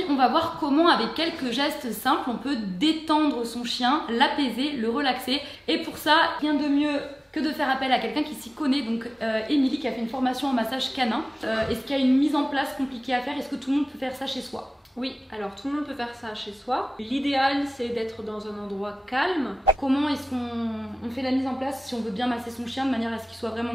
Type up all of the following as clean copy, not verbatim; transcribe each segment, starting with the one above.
Aujourd'hui, on va voir comment, avec quelques gestes simples, on peut détendre son chien, l'apaiser, le relaxer. Et pour ça, rien de mieux que de faire appel à quelqu'un qui s'y connaît. Donc Émilie qui a fait une formation en massage canin. Est-ce qu'il y a une mise en place compliquée à faire? Est-ce que tout le monde peut faire ça chez soi? Oui, alors tout le monde peut faire ça chez soi. L'idéal, c'est d'être dans un endroit calme. Comment est-ce qu'on fait la mise en place si on veut bien masser son chien de manière à ce qu'il soit vraiment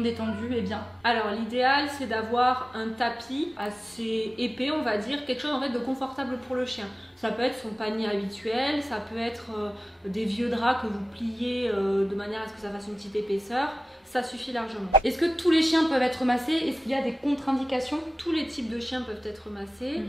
détendu et bien? Alors l'idéal, c'est d'avoir un tapis assez épais, on va dire, quelque chose en fait de confortable pour le chien. Ça peut être son panier habituel, ça peut être des vieux draps que vous pliez de manière à ce que ça fasse une petite épaisseur. Ça suffit largement. Est-ce que tous les chiens peuvent être massés? Est-ce qu'il y a des contre-indications? Tous les types de chiens peuvent être massés.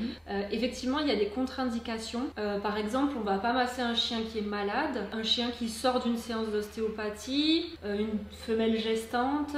Effectivement, il y a des contre-indications. Par exemple, on ne va pas masser un chien qui est malade, un chien qui sort d'une séance d'ostéopathie, une femelle gestante.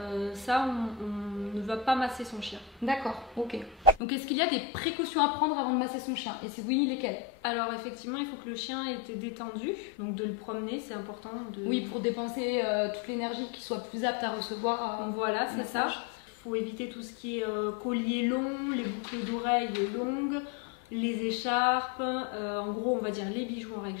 Ça, on ne va pas masser son chien. D'accord, ok. Donc est-ce qu'il y a des précautions à prendre avant de masser son chien? Et si oui, lesquelles? Alors effectivement, il faut que le chien ait été détendu, donc de le promener, c'est important. Oui, pour dépenser toute l'énergie qui soit plus apte à recevoir. Voilà, c'est ça. Il faut éviter tout ce qui est collier long, les boucles d'oreilles longues, les écharpes, en gros on va dire les bijoux en règle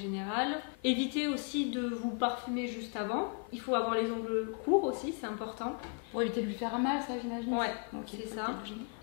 générale. Évitez aussi de vous parfumer juste avant. Il faut avoir les ongles courts aussi, c'est important. Pour éviter de lui faire mal, ça j'imagine. Ouais, okay, c'est ça.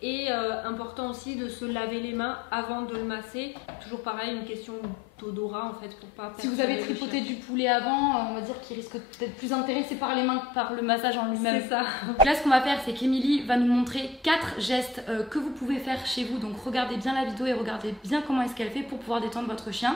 Et important aussi de se laver les mains avant de le masser. Toujours pareil, une question d'odorat en fait pour pas perdre. Si vous avez tripoté du poulet avant, on va dire qu'il risque d'être plus intéressé par les mains que par le massage en lui-même. C'est ça. Donc là, ce qu'on va faire, c'est qu'Émilie va nous montrer 4 gestes que vous pouvez faire chez vous. Donc regardez bien la vidéo et regardez bien comment est-ce qu'elle fait pour pouvoir détendre votre chien.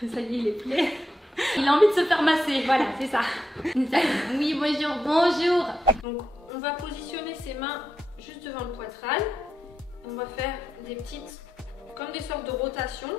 Ça y est, il est prêt. Il a envie de se faire masser. Voilà, c'est ça. Oui, bonjour, bonjour. Donc on va positionner ses mains juste devant le poitrail. On va faire des petites, comme des sortes de rotations,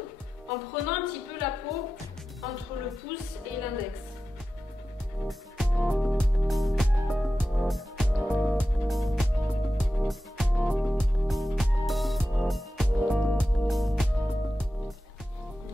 en prenant un petit peu la peau entre le pouce et l'index.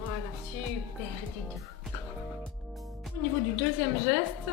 Voilà, super Didou. Au niveau du deuxième geste,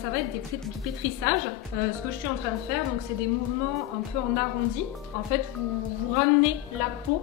ça va être du pétrissage. Ce que je suis en train de faire, donc c'est des mouvements un peu en arrondi. En fait, vous ramenez la peau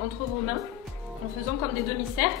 entre vos mains en faisant comme des demi-cercles.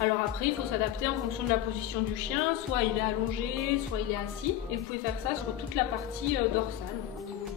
Alors après, il faut s'adapter en fonction de la position du chien. Soit il est allongé, soit il est assis. Et vous pouvez faire ça sur toute la partie dorsale. Au niveau du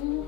cou,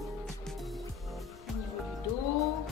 au niveau du dos.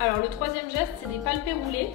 Alors le troisième geste, c'est des palpés roulés.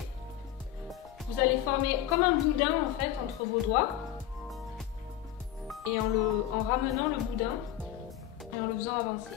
Vous allez former comme un boudin en fait entre vos doigts. Et en ramenant le boudin et en le faisant avancer.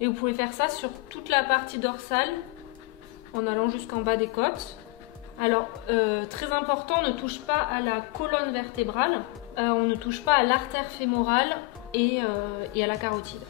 Et vous pouvez faire ça sur toute la partie dorsale en allant jusqu'en bas des côtes. Alors très important, on ne touche pas à la colonne vertébrale, on ne touche pas à l'artère fémorale et à la carotide.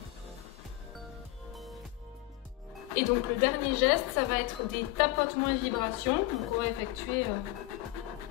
Et donc le dernier geste, ça va être des tapotements et vibrations. Donc on va effectuer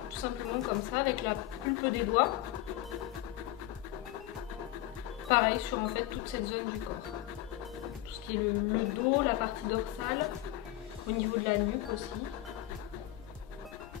tout simplement comme ça avec la pulpe des doigts. Pareil sur en fait toute cette zone du corps. Tout ce qui est le dos, la partie dorsale, au niveau de la nuque aussi.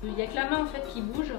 Il n'y a que la main en fait qui bouge.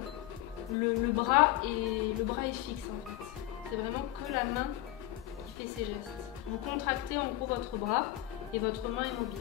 Le bras est fixe en fait. C'est vraiment que la main qui fait ces gestes. Vous contractez en gros votre bras et votre main est mobile.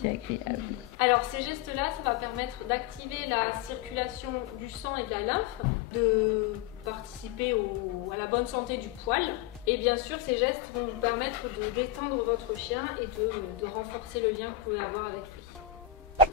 C'est agréable. Alors ces gestes-là, ça va permettre d'activer la circulation du sang et de la lymphe, de participer à la bonne santé du poil. Et bien sûr, ces gestes vont vous permettre de détendre votre chien et de renforcer le lien que vous pouvez avoir avec lui.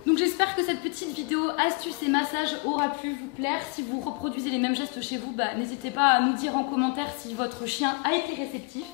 Donc j'espère que cette petite vidéo astuces et massages aura pu vous plaire. Si vous reproduisez les mêmes gestes chez vous, n'hésitez pas à nous dire en commentaire si votre chien a été réceptif.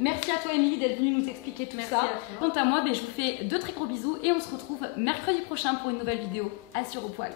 Merci à toi Émilie d'être venue nous expliquer tout ça. Quant à moi, je vous fais de très gros bisous et on se retrouve mercredi prochain pour une nouvelle vidéo. Assure au poil.